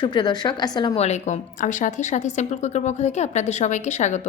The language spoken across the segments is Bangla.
সুপ্রিয় দর্শক আসসালামু আলাইকুম। আমি সাথী সিম্পল কুকের পক্ষ থেকে আপনাদের সবাইকে স্বাগত।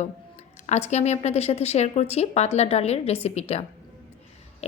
আজকে আমি আপনাদের সাথে শেয়ার করছি পাতলা ডালের রেসিপিটা।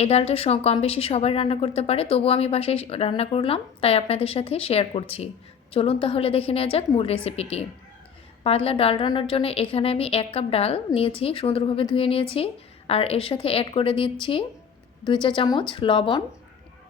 এই ডালটা কম বেশি সবাই রান্না করতে পারে, তবুও আমি বাসায় রান্না করলাম, তাই আপনাদের সাথে শেয়ার করছি। চলুন তাহলে দেখে নেওয়া যাক মূল রেসিপিটি। পাতলা ডাল রান্নার জন্য এখানে আমি 1 কাপ ডাল নিয়েছি, সুন্দরভাবে ধুয়ে নিয়েছি। আর এর সাথে অ্যাড করে দিচ্ছি 2 চা চামচ লবণ,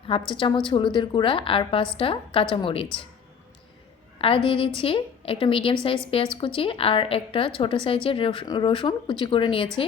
হাফ চা চামচ হলুদের গুঁড়া আর 5টা কাঁচামরিচ। আর দিয়ে দিচ্ছি একটা মিডিয়াম সাইজ পেঁয়াজ কুচি আর একটা ছোট সাইজের রসুন কুচি করে নিয়েছি।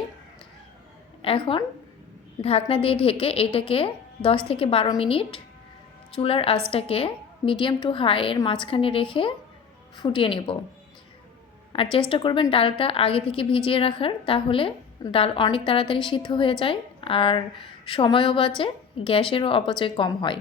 এখন ঢাকনা দিয়ে ঢেকে এটাকে 10 থেকে 12 মিনিট চুলার আঁচটাকে মিডিয়াম টু হাইয়ের মাঝখানে রেখে ফুটিয়ে নেব। আর চেষ্টা করবেন ডালটা আগে থেকে ভিজিয়ে রাখার, তাহলে ডাল অনেক তাড়াতাড়ি সিদ্ধ হয়ে যায় আর সময়ও বাঁচে, গ্যাসেরও অপচয় কম হয়।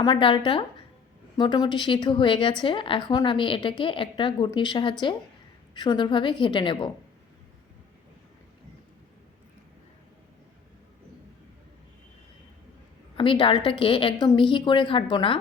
আমার ডালটা মোটামুটি সিদ্ধ হয়ে গেছে। এখন আমি এটাকে একটা ঘুটনির সাহায্যে সুন্দরভাবে ঘেটে নেব। আমি ডালটাকে একদম মিহি করে ঘাটবো না,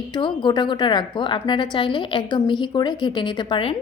একটু গোটা গোটা রাখবো। আপনারা চাইলে একদম মিহি করে ঘেটে নিতে পারেন,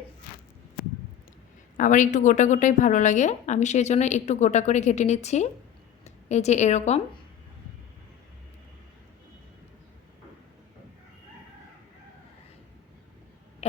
আবার একটু গোটা গোটাই ভালো লাগে, আমি সেই জন্য একটু গোটা করে ঘেটে নিচ্ছি। এই যে এরকম।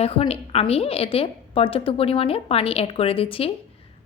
এখন আমি এতে পর্যাপ্ত পরিমাণে পানি অ্যাড করে দিচ্ছি।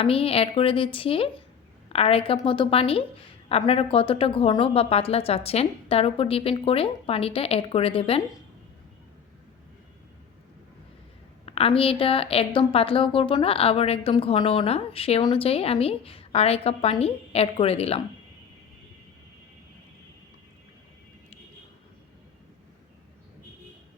আমি অ্যাড করে দিচ্ছি 2.5 কাপ মতো পানি। আপনারা কতটা ঘন বা পাতলা চাচ্ছেন তার উপর ডিপেন্ড করে পানিটা অ্যাড করে দেবেন। আমি এটা একদম পাতলাও করব না, আবার একদম ঘনও না, সে অনুযায়ী আমি 2.5 কাপ পানি অ্যাড করে দিলাম।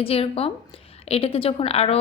এই যে এরকম। এটাকে যখন আরও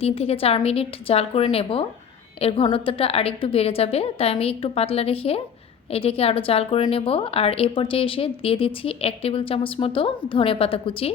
3 থেকে 4 মিনিট জাল করে নেব, এর ঘনত্বটা আরেকটু বেড়ে যাবে, তাই আমি একটু পাতলা রেখে এটাকে আরও জাল করে নেব। আর এই পর্যায়ে এসে দিয়ে দিচ্ছি 1 টেবিল চামচ মতো ধনেপাতা কুচি।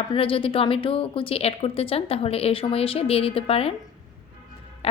আপনারা যদি টমেটো কুচি অ্যাড করতে চান তাহলে এই সময় এসে দিয়ে দিতে পারেন।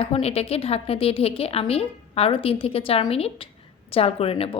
এখন এটাকে ঢাকনা দিয়ে ঢেকে আমি আরও 3 থেকে 4 মিনিট জাল করে নেব।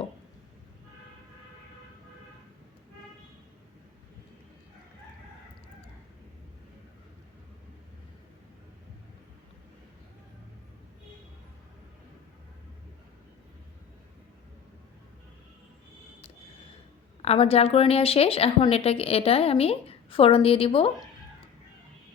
আমার জাল করে নেওয়া শেষ। এখন এটায় আমি ফোড়ন দিয়ে দিব।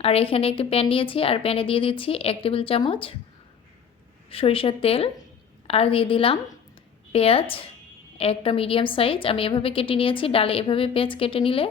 আর এখানে একটি প্যান নিয়েছি, আর প্যানে দিয়ে দিচ্ছি 1 টেবিল চামচ সরিষার তেল। আর দিয়ে দিলাম পেঁয়াজ, একটা মিডিয়াম সাইজ আমি এভাবে কেটে নিয়েছি। ডালে এভাবে পেঁয়াজ কেটে নিলে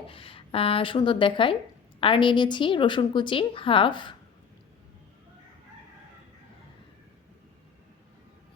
সুন্দর দেখায়। আর নিয়ে নিয়েছি রসুন কুচি হাফ।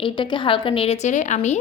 এইটাকে হালকা নেড়ে চেড়ে আমি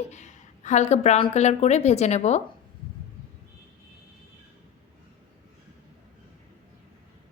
হালকা ব্রাউন কালার করে ভেজে নেব।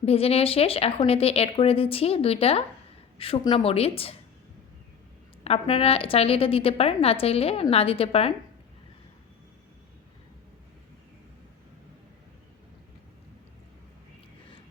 ভেজে নেওয়া শেষ। এখন এতে অ্যাড করে দিচ্ছি 2টা শুকনো মরিচ। আপনারা চাইলে এটা দিতে পারেন, না চাইলে না দিতে পারেন।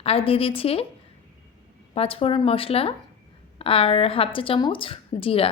আর দিয়ে দিচ্ছি 5 ফোড়ন মশলা আর হাফ চা চামচ জিরা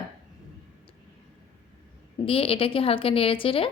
দিয়ে এটাকে হালকা নেড়ে চেড়ে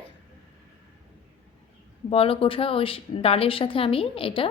বলক ওঠা ওই ডালের সাথে আমি এটা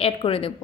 অ্যাড করে দেব।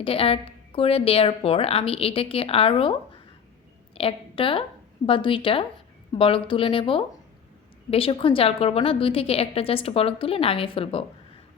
এটা অ্যাড করে দেওয়ার পর আমি এটাকে আরও 1টা বা 2টা বলক তুলে নেব। বেশিক্ষণ জাল করব না, 2 থেকে 1টা জাস্ট বলক তুলে নামিয়ে ফেলব।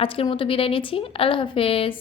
আজকের মতো বিদায় নিচ্ছি। আল্লাহ হাফেজ।